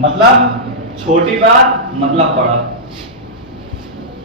मतलब छोटी बात मतलब बड़ा।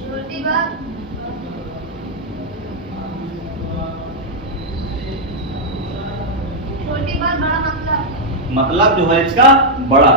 छोटी बात बड़ा मतलब जो है इसका बड़ा।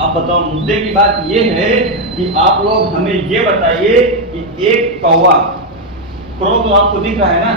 अब बताओ मुद्दे की बात ये है कि आप लोग हमें ये बताइए कि एक कौवा, क्रो तो आपको दिख रहा है ना,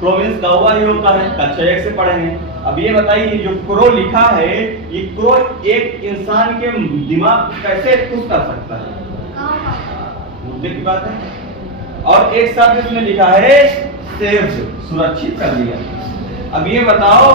क्रो मीन्स कौवा ही होता है, कक्षा 1 से पढ़े हैं। अब ये बताइए जो क्रो लिखा है, ये क्रो एक इंसान के दिमाग कैसे खुश कर सकता है? मुद्दे की बात है। और एक शब्द इसमें लिखा है सेव, सुरक्षित कर दिया। अब ये बताओ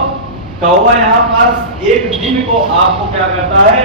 कौवा यहाँ पास एक दिन को आपको क्या करता है,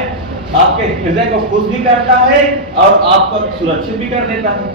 आपके हृदय को खुश भी करता है और आपको सुरक्षित भी कर देता है।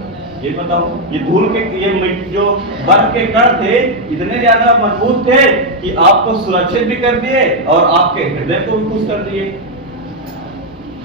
ये बताओ, ये धूल के ये जो बर्फ के कण थे इतने ज्यादा मजबूत थे कि आपको सुरक्षित भी कर दिए और आपके हृदय को भी खुश कर दिए।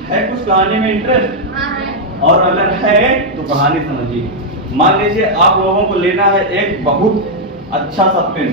है कुछ कहानी में इंटरेस्ट? और अगर है तो कहानी समझिए। मान लीजिए आप लोगों को लेना है एक बहुत अच्छा सा पेन,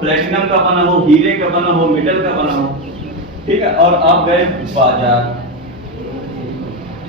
प्लेटिनम का बना हो, हीरे का बना हो, मेटल का बना हो, ठीक है। और आप गए बाजार,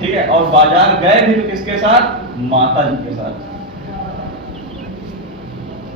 ठीक है, और बाजार गए भी तो किसके साथ? माता जी के साथ।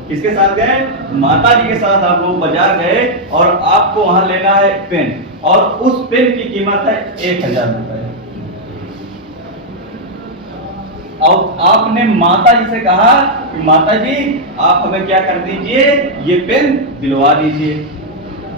किसके साथ गए? माता जी के साथ आप लोग बाजार गए और आपको वहां लेना है पेन, और उस पेन की कीमत है 1000 रुपए। और आपने माता जी से कहा कि माता जी आप हमें क्या कर दीजिए, ये पेन दिलवा दीजिए।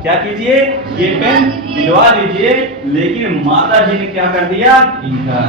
क्या कीजिए? ये पेन दिलवा दीजिए। लेकिन माता जी ने क्या कर दिया? इनकार।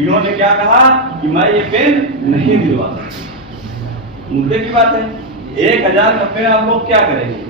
इन्होंने क्या कहा कि मैं ये पेन नहीं दिलवा सकता। मुद्दे की बात है, 1000 का पेन आप लोग क्या करेंगे?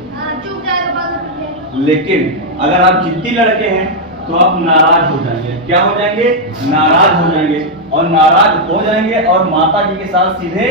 लेकिन अगर आप जिद्दी लड़के हैं तो आप नाराज हो जाएंगे। क्या हो जाएंगे? नाराज हो जाएंगे। और नाराज हो जाएंगे और माता जी के साथ सीधे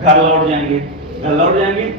घर लौट जाएंगे। घर लौट जाएंगे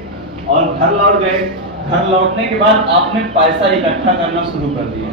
और घर लौट गए। घर लौटने के बाद आपने पैसा इकट्ठा करना शुरू कर दिया।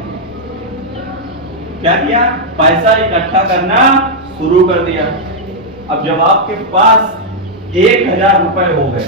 क्या किया? पैसा इकट्ठा करना शुरू कर दिया। अब जब आपके पास 1000 रुपए हो गए,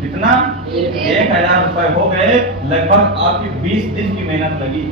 कितना? 1000 रुपए हो गए, लगभग आपकी 20 दिन की मेहनत लगी।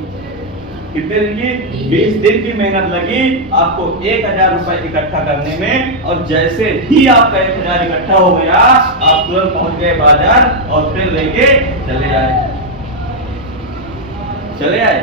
कितने दिन की? 20 दिन की मेहनत लगी आपको 1000 रुपए इकट्ठा करने में। और जैसे ही आपका 1000 इकट्ठा हो गया, आप तुरंत पहुंच गए बाजार और फिर लेके चले आए। चले आए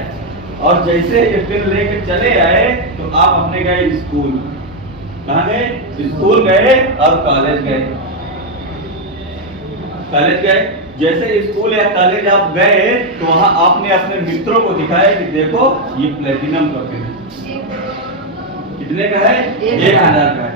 और जैसे ये फिर लेके चले आए तो आप अपने गए स्कूल। कहाँ गए? स्कूल गए और कॉलेज गए। कॉलेज गए, जैसे स्कूल या कॉलेज आप गए तो वहां आपने अपने मित्रों को दिखाया कि देखो ये प्लेटिनम का पेन है। कितने का है? 1000 का है।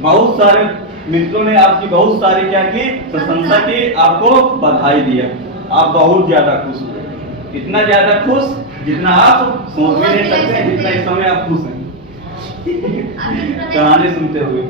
बहुत सारे मित्रों ने आपकी बहुत सारी क्या की? प्रशंसा की, आपको बधाई दिया। आप बहुत ज्यादा खुश हुए। इतना ज्यादा खुश जितना आप सोच भी नहीं सकते, जितना इस समय आप खुश हैं कहानी सुनते हुए।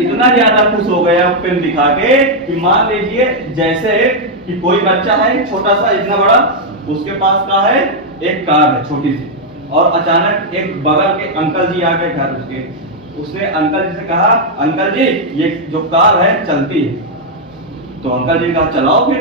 इतना ज्यादा खुश हो गया पेन दिखा के कि मान लीजिए जैसे कि कोई बच्चा है छोटा सा, इतना बड़ा, उसके पास का है एक कार है छोटी सी, और अचानक एक बगल के अंकल जी आ गए घर उसके। उसने अंकल जी से कहा, अंकल जी ये जो कार है चलती है। तो अंकल जी ने कहा चलाओ फिर।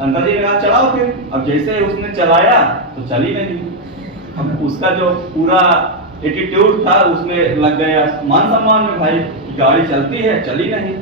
अंकल जी ने कहा चलाओ फिर। अब जैसे उसने चलाया तो चली नहीं। अब उसका जो पूरा एटीट्यूड था उसमें लग गया मान सम्मान में, भाई गाड़ी चलती है चली नहीं।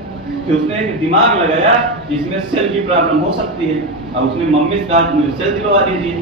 फिर उसने एक दिमाग लगाया इसमें सेल की प्रॉब्लम हो सकती है। अब उसने मम्मी से कहा मुझे सेल दिलवा दीजिए।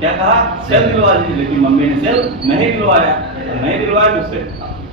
क्या कहा? सेल दिलवा दीजिए। लेकिन मम्मी ने सेल नहीं दिलवाया। नहीं दिलवाया तो उससे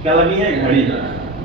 क्या लगी है? घड़ी।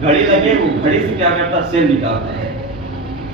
घड़ी लगी, वो घड़ी से क्या करता? सेल निकालता है।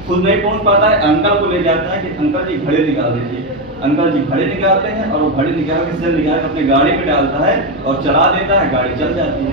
खुद नहीं पहुंच पाता है, अंकल को ले जाता है कि अंकल जी घड़ी निकाल दीजिए। अंकल जी घड़ी निकालते हैं और वो घड़ी निकाल के सेल निकाल के अपनी गाड़ी में डालता है और चला देता है। गाड़ी चल जाती है।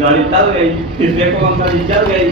गाड़ी चल गई। फिर देखो अंकल जी चल गई।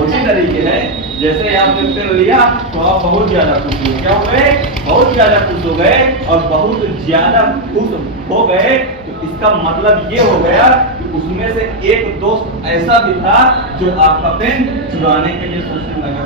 उसी तरीके है जैसे आपने पेन लिया तो आप बहुत ज्यादा खुश हुए। क्या हो गए? बहुत ज्यादा खुश हो गए। और बहुत ज्यादा खुश हो गए तो इसका मतलब ये हो गया कि उसमें से एक दोस्त ऐसा भी था जो आपका पेन चुराने के लिए सोचने लगा।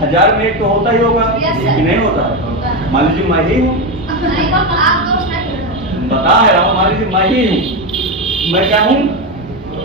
1000 में एक तो होता ही होगा कि नहीं होता? मान लीजिए मैं ही हूँ, बता रहा हूँ, मान लीजिए मैं ही हूँ। मैं क्या हूँ?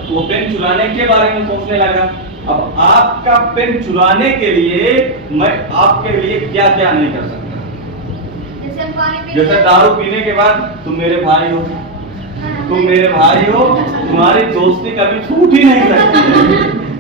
वो पेन चुराने के बारे में सोचने लगा। अब आपका पेन चुराने के लिए मैं आपके लिए क्या क्या नहीं कर सकता। जैसे दारू पीने के बाद तुम मेरे भाई हो, तुम मेरे भाई हो, तुम्हारी दोस्ती कभी छूट ही नहीं सकती है,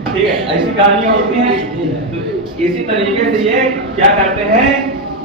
ठीक है, ऐसी कहानियां होती हैं। तो इसी तरीके से ये क्या करते हैं,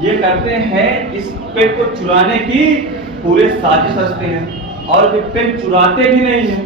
ये करते हैं इस पेन को चुराने की पूरे साजिश रचते हैं। और ये पेन चुराते भी नहीं है,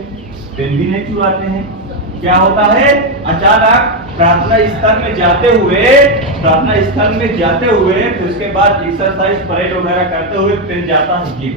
पेन भी नहीं चुराते हैं। क्या होता है, अचानक प्रार्थना स्थल में जाते हुए फिर उसके बाद एक्सरसाइज परेड वगैरह करते हुए पेन जाता है गिर।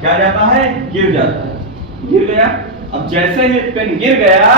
क्या जाता है, गिर जाता है, गिर गया। अब जैसे ही पेन गिर गया,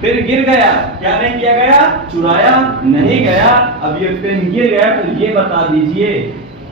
फिर गिर गया, क्या नहीं किया गया, चुराया नहीं गया। अब ये पेन गिर गया, तो ये बता दीजिए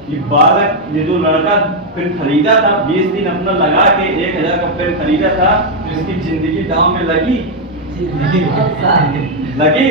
ये बालक, ये जो लड़का पेन खरीदा था 20 दिन अपना लगा के 1000 का पेन खरीदा था, तो इसकी जिंदगी दांव में लगी लगी,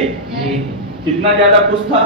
कितना ज्यादा खुश था।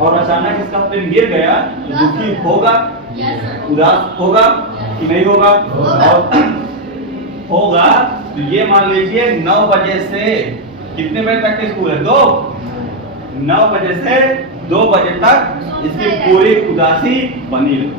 और अचानक इसका पेन गिर गया तो दुखी होगा, उदास होगा कि नहीं होगा, और होगा। तो ये मान लीजिए 9 बजे से कितने बजे तक के स्कूल है, 9 बजे से 2 बजे तक इसकी पूरी उदासी बनी रही।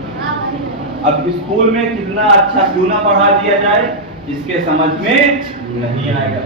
अब स्कूल में कितना अच्छा क्यों ना पढ़ा दिया जाए, इसके समझ में नहीं आएगा।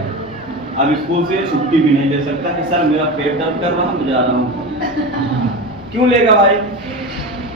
अब स्कूल से छुट्टी भी नहीं ले सकता कि सर मेरा पेट दर्द कर रहा, मैं जा रहा हूँ। क्यों लेगा भाई,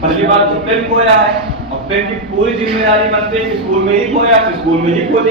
पहली बात तो पेन खोया है, और पेन की पूरी जिम्मेदारी बनती है कि स्कूल में ही खोया तो स्कूल में ही खो दे।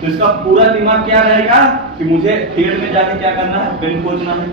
तो इसका पूरा दिमाग क्या रहेगा कि मुझे फील्ड में जाके क्या करना है, पेन खोजना है,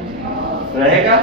रहेगा।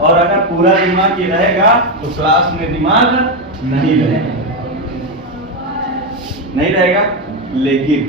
और अगर पूरा दिमाग ये रहेगा तो क्लास में दिमाग नहीं रहेगा, नहीं रहेगा। लेकिन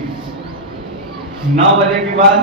9 बजे के बाद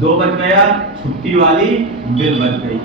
2 बज गया, छुट्टी वाली बेल बज गई,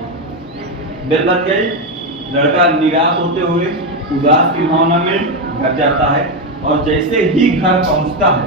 लड़का निराश होते हुए उदास की भावना में घर जाता है। और जैसे ही घर पहुंचता है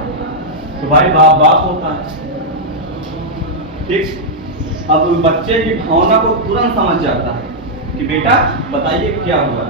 तो भाई बाप होता है, ठीक। अब बच्चे की भावना को तुरंत समझ जाता है कि बेटा बताइए क्या हुआ,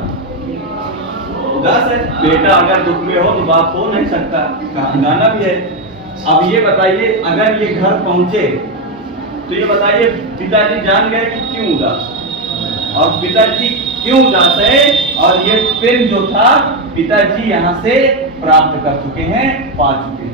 उदास है बेटा। अगर दुख में हो तो बाप हो नहीं सकता, गाना भी है। अब ये बताइए, अगर ये घर पहुंचे तो ये बताइए पिताजी जान गए कि क्यों उदास, और पिताजी क्यों उदास है, और ये पेन जो था पिताजी यहाँ से प्राप्त कर चुके हैं, पा चुके हैं।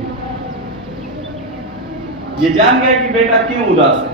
ये जान गया कि बेटा क्यों उदास है,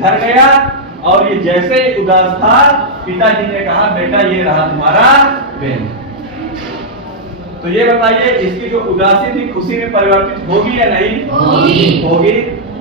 घर गया और ये जैसे ही उदास था पिताजी ने कहा बेटा ये रहा तुम्हारा पेन। तो ये बताइए इसकी जो उदासी थी खुशी में परिवर्तित होगी या नहीं होगी।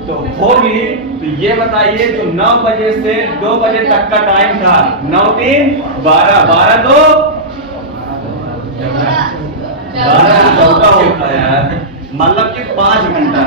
तो होगी। तो ये बताइए जो 9 बजे से 2 बजे तक का टाइम था, 9 3 12 12 2 12 14 होता है यार, मतलब कि 5 घंटा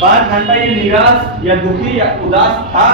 5 घंटा ये निराश या दुखी या उदास था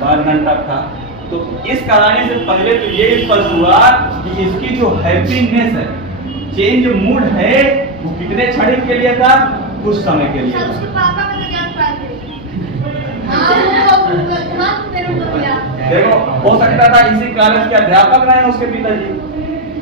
5 घंटा था। तो इस कहानी से पहले तो ये स्पष्ट हुआ कि इसकी जो हैप्पीनेस है, चेंज मूड है, वो कितने क्षण के लिए था, कुछ समय के लिए। उसके पापा में तो जान पाते देखो, हो सकता था इसी कॉलेज के अध्यापक रहे उसके पिताजी,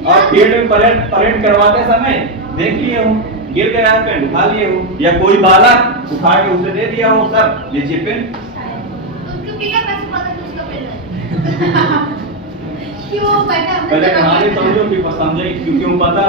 और फील्ड में परेड करवाते समय देख लिए हो, गिर गया पेन उठा लिए हो, या कोई बालक उठा के उसे दे दिया हो, सर लीजिए पेन। पहले कहानी समझो कि समझे क्यों पता।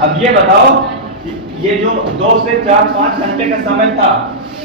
अब ये बताओ ये जो 2 से 4-5 घंटे का समय था,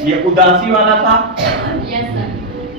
ये उदासी वाला था? Yes sir.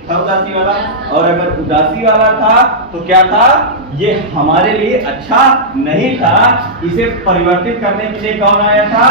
था उदासी वाला। और अगर उदासी वाला था तो क्या था, ये हमारे लिए अच्छा नहीं था। इसे परिवर्तित करने के लिए कौन आया था?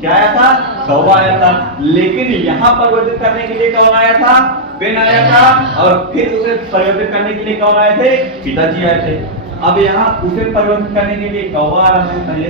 क्या आया था? कौवा आया था। लेकिन यहाँ परिवर्तित करने के लिए कौन आया था? पेन आया था। और फिर उसे परिवर्तित करने के लिए कौन आए थे? पिताजी आए थे। अब यहाँ उसे परिवर्तित करने के लिए कौवा आ रहा है। पहले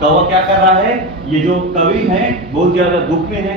कौवा क्या कर रहा है? ये जो कवि है बहुत ज्यादा दुख में है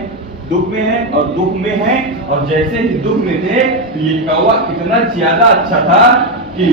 और दुख में है, और जैसे ही दुख में थे तो ये कौवा कितना ज्यादा अच्छा था कि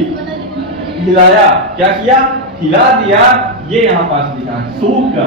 हिलाया। क्या किया? हिला दिया। ये यहाँ पास लिखा है सूख गया।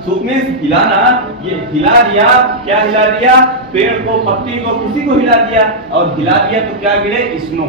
सूख में हिलाना, ये हिला दिया। क्या हिला दिया? पेड़ को, पत्ती को, किसी को हिला दिया। और हिला दिया तो क्या गिरे? स्नो।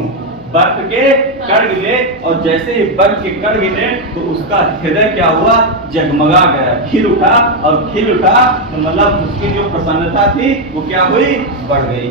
बर्फ के कण गिरे, और जैसे ही बर्फ के कण गिरे तो उसका हृदय क्या हुआ, जगमगा गया, खिल उठा, और खिल उठा तो मतलब उसकी जो प्रसन्नता थी वो क्या हुई, बढ़ गई।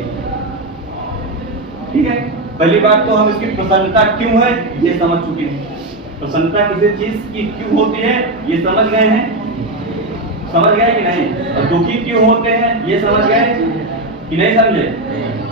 ठीक है, पहली बात तो हम इसकी प्रसन्नता क्यों है ये समझ चुके हैं। प्रसन्नता किसी चीज की क्यों होती है ये समझ गए हैं, समझ गए कि नहीं। और दुखी क्यों होते हैं ये समझ गए कि नहीं समझे,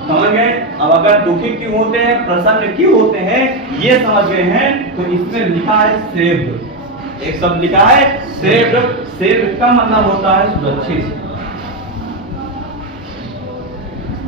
समझ गए। अब अगर दुखी क्यों होते हैं, प्रसन्न क्यों होते हैं ये समझ गए हैं, तो इसमें लिखा है सेव्ड, एक शब्द लिखा है सेव्ड। सेव्ड का मतलब होता है सुरक्षित,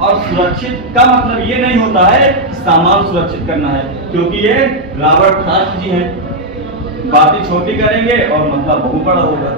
और सुरक्षित का मतलब ये नहीं होता है सामान सुरक्षित करना है, क्योंकि ये रॉबर्ट फ्रॉस्ट जी हैं, बातें छोटी करेंगे और मतलब बहुत बड़ा होगा।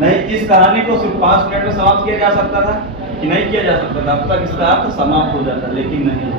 नहीं, इस कहानी को सिर्फ 5 मिनट में समाप्त किया जा सकता था कि नहीं किया जा सकता था, अब तक इसका अर्थ समाप्त हो जाता, लेकिन नहीं।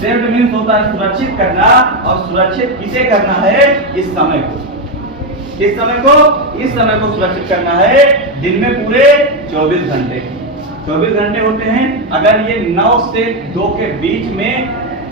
सेव्ड मीन्स होता है सुरक्षित करना, और सुरक्षित किसे करना है, इस समय को, इस समय को, इस समय को सुरक्षित करना है। दिन में पूरे 24 घंटे, 24 घंटे होते हैं। अगर ये 9 से 2 के बीच में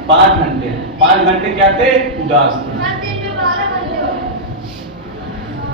5 घंटे, 5 घंटे क्या थे, उदास थे।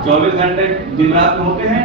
24 घंटे दिन रात में होते हैं,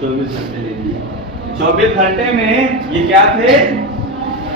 24 घंटे ले लिया। 24 घंटे में ये क्या थे,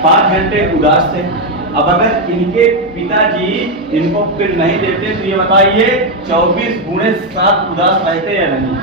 5 घंटे उदास थे। अब अगर इनके पिताजी इनको फिर नहीं देते तो ये बताइए 24 गुणे 7 उदास रहते या नहीं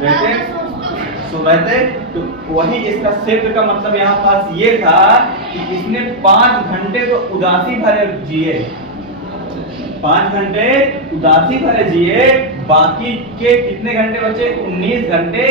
रहते, तो रहते। तो वही इसका सेव्ड का मतलब यहाँ पास ये था कि इसने 5 घंटे तो उदासी भरे जिए, 5 घंटे उदासी भरे जिए, बाकी के कितने घंटे बचे, 19 घंटे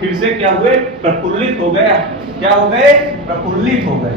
फिर से क्या हुए, प्रफुल्लित हो गए। क्या हो गए, प्रफुल्लित हो गए,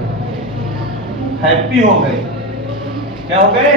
हैप्पी हो गए। क्या हो गए,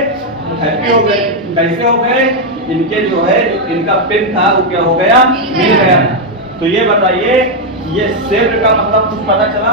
हैप्पी हो गए। कैसे हो गए, इनके जो है, जो इनका पेन था वो क्या हो गया, मिल गया। तो ये बताइए, ये सेव्ड का मतलब कुछ पता चला।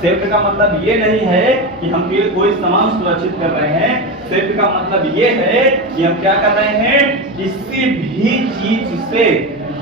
सेव्ड का मतलब ये नहीं है कि हम कोई सामान सुरक्षित कर रहे हैं, सेव्ड का मतलब ये है कि हम क्या कर रहे हैं, किसी भी चीज से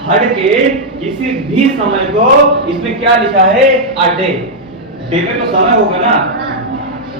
हट के किसी भी समय को, इसमें क्या लिखा है, अ डे। डे में तो समय होगा ना,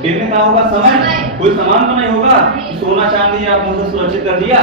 डे में क्या होगा, समय, कोई सामान तो नहीं होगा, सोना चांदी आप मुझे सुरक्षित कर दिया।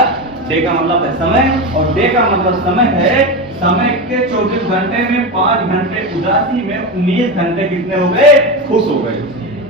डे का मतलब है समय, और डे का मतलब समय है। समय के 24 घंटे में 5 घंटे उदासी में 19 घंटे कितने हो गए, खुश हो गए।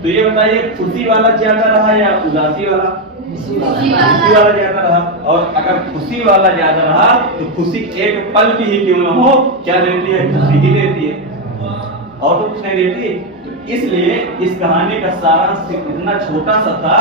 तो ये बताइए खुशी वाला ज्यादा रहा या उदासी वाला, खुशी वाला ज्यादा रहा। और अगर खुशी वाला ज्यादा रहा तो खुशी एक पल की ही क्यों न हो, क्या देती है, खुशी ही देती है, और तो कुछ नहीं देती। तो इसलिए इस कहानी का सारांश इतना छोटा सा था,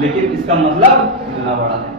लेकिन इसका मतलब इतना बड़ा है।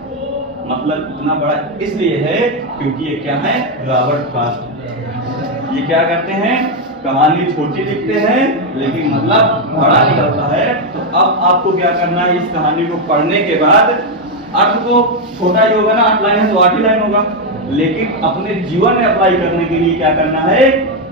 मतलब इतना बड़ा इसलिए है क्योंकि ये क्या है, रॉबर्ट फ्रॉस्ट। ये क्या करते हैं, कहानी छोटी लिखते हैं लेकिन मतलब बड़ा निकलता है। तो अब आपको क्या करना है, इस कहानी को पढ़ने के बाद अर्थ को छोटा ही होगा ना, 8 लाइन है तो 8 ही लाइन होगा, लेकिन अपने जीवन में अप्लाई करने के लिए क्या करना है,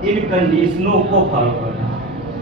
इन कंडीशनों को फॉलो करना।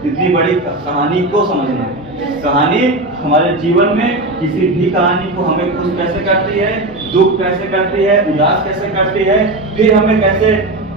इतनी बड़ी कहानी को समझना है। कहानी हमारे जीवन में किसी भी कहानी को हमें खुश कैसे करती है, दुख कैसे करती है, उदास कैसे करती है, फिर हमें कैसे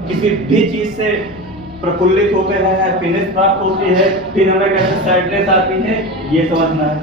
किसी भी चीज से प्रफुल्लित होते हैं, हैप्पीनेस प्राप्त होती है, फिर हमें कैसे सैडनेस आती है, ये समझना है।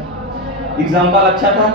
एग्जाम्पल अच्छा था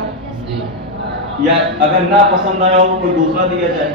या अगर ना पसंद आया हो कोई दूसरा दिया जाए,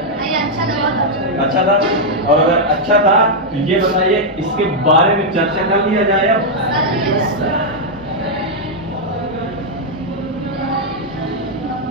अच्छा था। और अगर अच्छा था तो ये बताइए इसके बारे में चर्चा कर लिया जाए।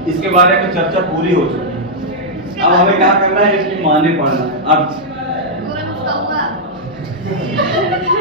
इसके बारे में चर्चा पूरी हो चुकी है, अब हमें क्या करना है, इसकी माने पढ़ना है। अर्थ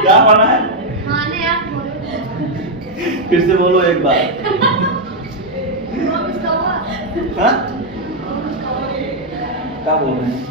क्या पढ़ना है, फिर से बोलो एक बार। हाँ? क्या बोल रहे हैं,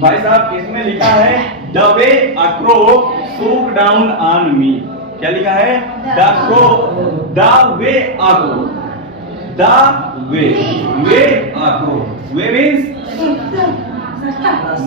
भाई साहब इसमें लिखा है the way a crow shook down on me. क्या लिखा है, the way a crow, the way a crow. Way means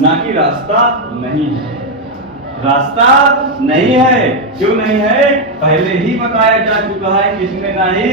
ना कि रास्ता नहीं है, रास्ता नहीं है। क्यों नहीं है, पहले ही बताया जा चुका है कि इसमें ना ही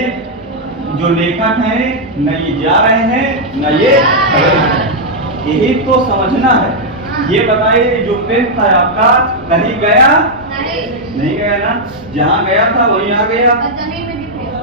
जो लेखक है न ये जा रहे हैं न ये खड़े हैं। यही तो समझना है, ये बताइए जो पेन था आपका कहीं गया? नहीं। नहीं गया ना, जहाँ गया था वहीं आ गया। जमीन में गिर गया।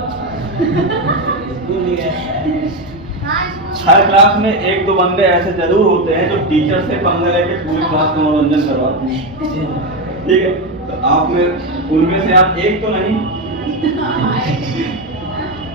हर क्लास में एक दो बंदे ऐसे जरूर होते हैं जो टीचर से पंगा लेके पूरी क्लास का मनोरंजन करवाते हैं, ठीक है? तो आप में उनमें से आप एक तो नहीं,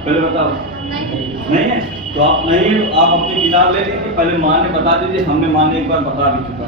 पहले बताओ। नहीं है तो आप नहीं है तो आप अपनी किताब ले लीजिए, पहले माँ ने बता दीजिए, हमने माँ ने एक बार बता भी चुका,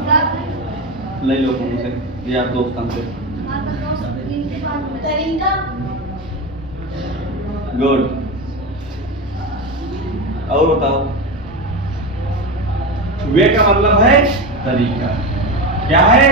ले लो उनसे या दोस्त हमसे। गुड, और बताओ। वे का मतलब है तरीका, क्या है?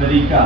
तरीका।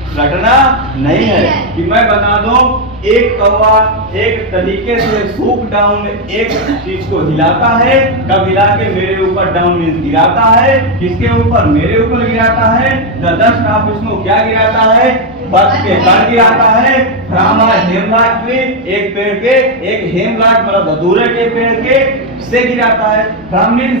रटना नहीं है कि मैं बता दूं एक कौवा एक तरीके से सूप डाउन एक चीज को हिलाता है, कब हिला के मेरे ऊपर डाउन मीन्स गिराता है, किसके ऊपर? मेरे ऊपर गिराता है। द डस्ट ऑफ स्नो क्या गिराता है? बर्फ के कण गिराता है। फ्रॉम अ हेमलॉक ट्री एक पेड़ के, एक हेमलॉक मतलब धतूरे के पेड़ के से गिराता है। फ्रॉम मीन्स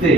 से,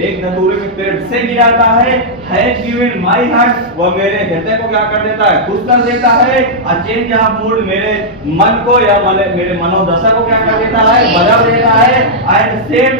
एक धतूरे के पेड़ से गिराता है। हैज गिवन माय हार्ट वो मेरे हृदय को क्या कर देता है? खुश कर देता है। अ चेंज ऑफ मूड मेरे मन को या मेरे मनोदशा को क्या कर देता है? बदल देता है। एंड सेव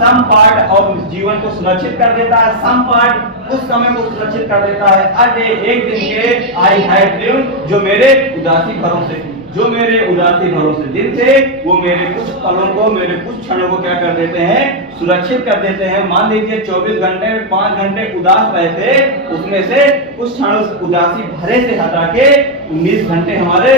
सम पार्ट और जीवन को सुरक्षित कर देता है। सम पार्ट उस समय को सुरक्षित कर देता है। अ डे एक दिन के आई हैड ड्रीम्ड जो मेरे उदासी भरोसे जो मेरे उदासी भरोसे दिन थे वो मेरे कुछ पलों को मेरे कुछ क्षणों को क्या कर देते हैं? सुरक्षित कर देते हैं। मान लीजिए 24 घंटे में 5 घंटे उदास रहे थे, उसमें से कुछ क्षणों से उदासी भरे से हटा के 19 घंटे हमारे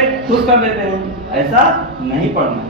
खुश कर देते हैं। ऐसा नहीं पढ़ना,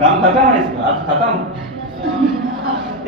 काम खत्म है, इसका अर्थ खत्म,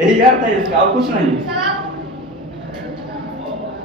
यही अर्थ है इसका और कुछ नहीं,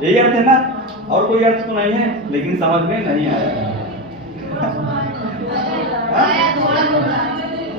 यही अर्थ है ना, और कोई अर्थ तो नहीं है, लेकिन समझ में नहीं आया।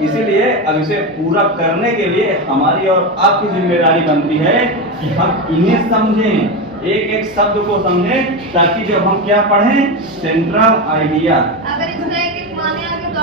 इसीलिए अब इसे पूरा करने के लिए हमारी और आपकी जिम्मेदारी बनती है कि हम इन्हें समझें, एक एक शब्द को समझें, ताकि जब हम क्या पढ़ें सेंट्रल आइडिया। अगर इसका एक एक माने आगे तो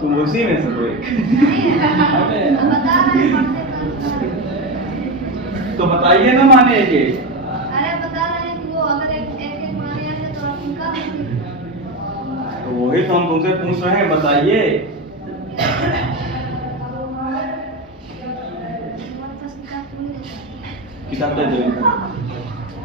तुम उसी में से कोई बता रहे हैं, तो बताइए ना माने एक एक। अरे बता रहे हैं कि वो अगर एक एक माने आगे तो उनका तो वही तो हम तुमसे पूछ रहे हैं, बताइए। किताब दे दो,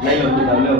ले लो किताब लो।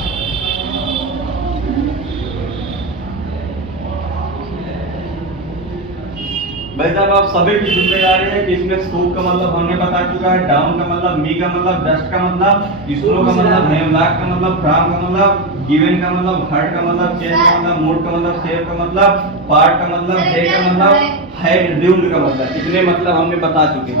भाई साहब आप सभी की जिम्मेदारी है कि इसमें सूप का मतलब हमने बता चुका है, डाउन का मतलब, मी का मतलब, डस्ट का मतलब, स्नो का मतलब, हेमलॉक का मतलब, फ्रॉम का मतलब, गिवन का मतलब, हर्ट का मतलब, चेंज का मतलब, मूड का मतलब, सेव का मतलब, पार्ट का मतलब, डे का मतलब, हैड ड्रीम्ड का मतलब, इतने मतलब हमने बता चुके हैं।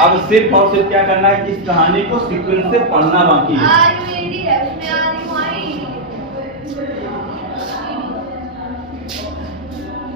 अब सिर्फ और सिर्फ क्या करना है कि इस कहानी को सीक्वेंस से पढ़ना बाकी है।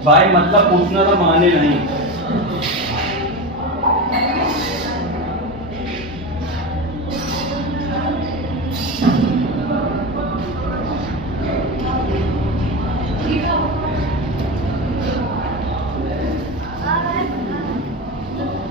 भाई मतलब पूछना तो माने नहीं।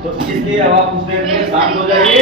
तो इसलिए अब आप उस देर में शांत हो जाइए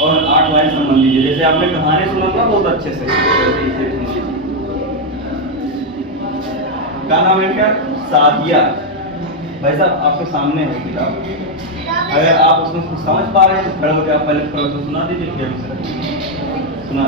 और 8 लाइन समझ लीजिए। जैसे आपने कहानी सुना था बहुत अच्छे से, क्या नाम है क्या? सादिया। भाई साहब आपके सामने है किताब, अगर आप उसमें कुछ समझ पा रहे हैं तो खड़े होकर आप पहले तो सुना दीजिए, फिर सुना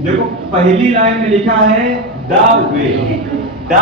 देखो पहली लाइन में लिखा है द वे। द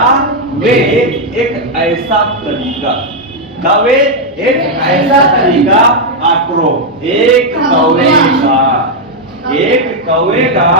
वे एक ऐसा तरीका, द वे एक ऐसा तरीका, आक्रो एक कौवे का, एक कौवे का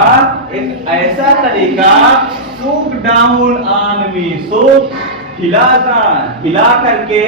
एक ऐसा तरीका, soup down on me, soup हिलाता हिला करके,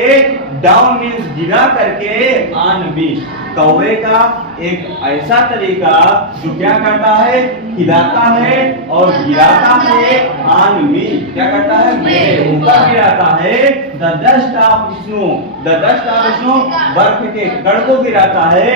डाउन मीन्स गिरा करके, ऑन मी कौवे का एक ऐसा तरीका जो क्या करता है? हिलाता है और गिराता है, ऑन मी क्या करता है? मेरे ऊपर गिराता है। The dust of snow, the dust of snow बर्फ के कण को गिराता है।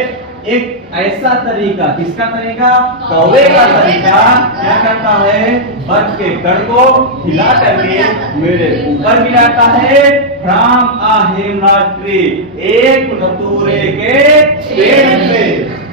एक ऐसा तरीका, किसका तरीका? कौवे का तरीका क्या करता है? बर्फ के कण को हिला करके मेरे ऊपर गिराता है। फ्रॉम अ हेमनॉट ट्री, एक धतूरे के पेड़ से,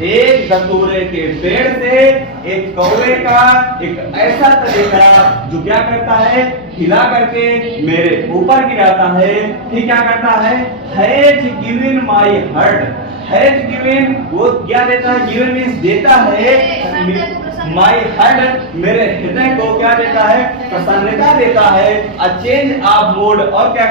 एक धतूरे के पेड़ से एक कौवे का एक ऐसा तरीका जो क्या करता है? हिला करके मेरे ऊपर गिराता है। ठीक क्या करता है? Has given my hurt, has given वो क्या देता है? गिवन मीन्स देता है। माई हर्ट मेरे हृदय को क्या देता है? प्रसन्नता देता है। अ चेंज ऑफ मूड, और क्या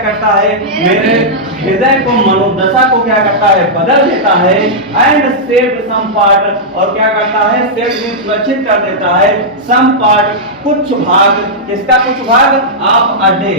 करता है? मेरे हृदय को, मनोदशा को क्या करता है? बदल देता है। एंड सेव्ड सम पार्ट, और क्या करता है? सेव्ड मीन्स सुरक्षित कर देता है। सम पार्ट, कुछ भाग, किसका कुछ भाग? ऑफ अ डे,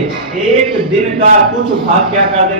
एक दिन का कुछ भाग क्या कर देता है?